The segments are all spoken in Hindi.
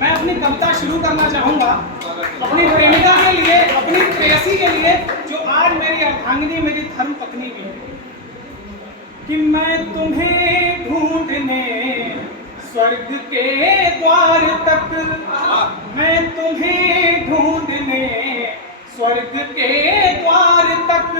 मैं अपनी कविता शुरू करना चाहूंगा अपनी प्रेमिका के लिए, अपनी प्रेयसी के लिए, जो आज मेरी अर्धांगिनी, मेरी धर्म पत्नी भी है। कि मैं तुम्हें ढूंढने स्वर्ग के द्वार तक, मैं तुम्हें ढूंढने स्वर्ग के द्वार तक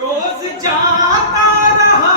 रोज जाता रहा,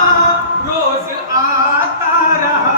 रोज आता रहा।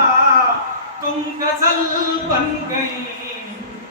तुम गजल बन गई,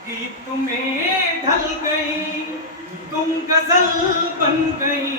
गीत में ढल गई। तुम गजल बन गई,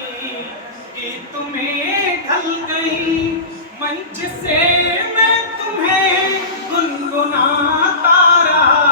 गीत में ढल गई। मंच से मैं तुम्हें गुनगुनाता रहा,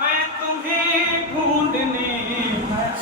मैं तुम्हें ढूंढने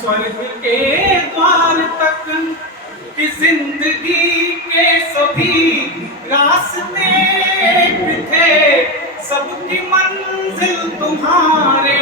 स्वर्ग के द्वार तक। कि जिंदगी के सभी रास्ते थे, सबकी मंजिल तुम्हारे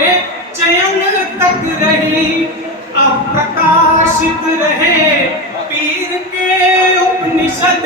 चयन तक रही। अब प्रकाशित रहे पीर के उपनिषद,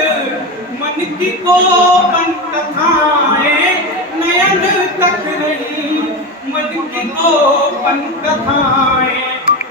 मन की गोपन कथाएं नयन तक रही। मन की गोपन कथाएं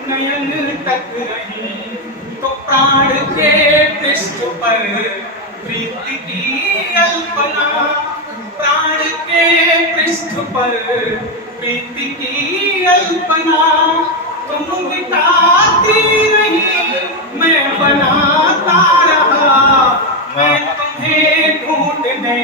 नयन तक रही। तो प्राण के पृष्ठ पर प्रीति की अल्पना, प्राण के पृष्ठ पर प्रीति की अल्पना। तुम मिटाती रही, मैं बनाता रहा, मैं तुम्हें ढूंढने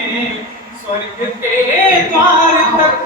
स्वर्ग के द्वार तक।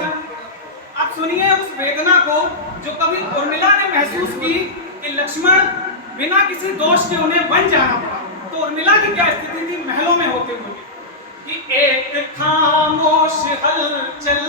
अब सुनिए उस वेदना को जो कभी उर्मिला ने महसूस की कि लक्ष्मण बिना किसी दोष के उन्हें वन जाना पड़ा। तो उर्मिला की क्या स्थिति थी महलों में होते हुए कि एक खामोश हलचल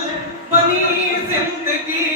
बनी जिंदगी,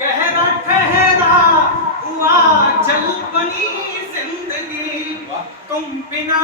गहरा ठहरा हुआ जल बनी जिंदगी। तुम बिना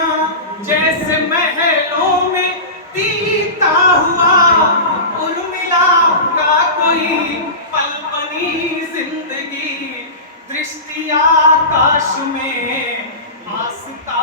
जैसे महलों में तीता हुआ उर्मिला का कोई पल बनी जिंदगी। दृष्टि आकाश में आस्था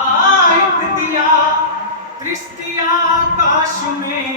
एक दिया, दृष्टि आकाश में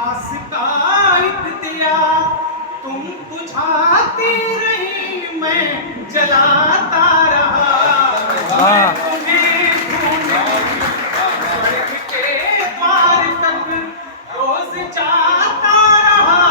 आस्था एक दिया। तुम बुझाती रही, मैं जलाता रहा, मैं तुम्हें ढूंढने स्वर्ग के द्वार तक रोज जाता रहा,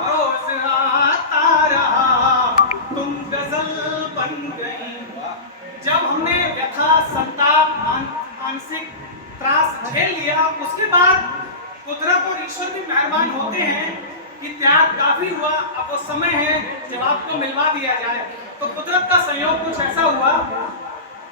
रोज आता रहा। तुम गजल बन गई। जब हमने व्यथा, संताप, मानसिक त्रास झेल लिया, उसके बाद कुदरत और ईश्वर भी मेहरबान होते हैं कि त्याग काफी हुआ, अब वो समय है जब आपको मिलवा दिया जाए। तो कुदरत का संयोग कुछ ऐसा हुआ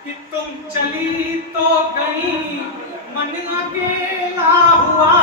कि तुम चली तो गई, मन अकेला हुआ।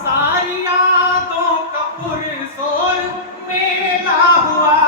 सारी यादों का पुरजोर मेला हुआ।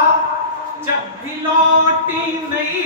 जब भी लौटी नई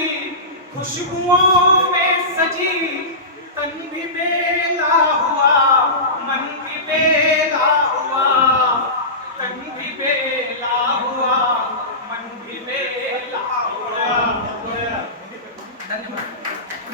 खुशबुओं में सजी, तन भी बेला हुआ, मन भी बेला हुआ। तन भी बेला हुआ, मन भी बेला हुआ। धन्यवाद।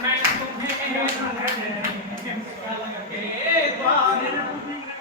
मैं तुम्हें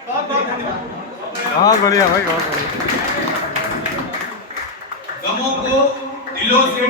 बहुत बहुत धन्यवाद। बहुत बढ़िया भाई, बहुत बढ़िया। गमों को दिलों से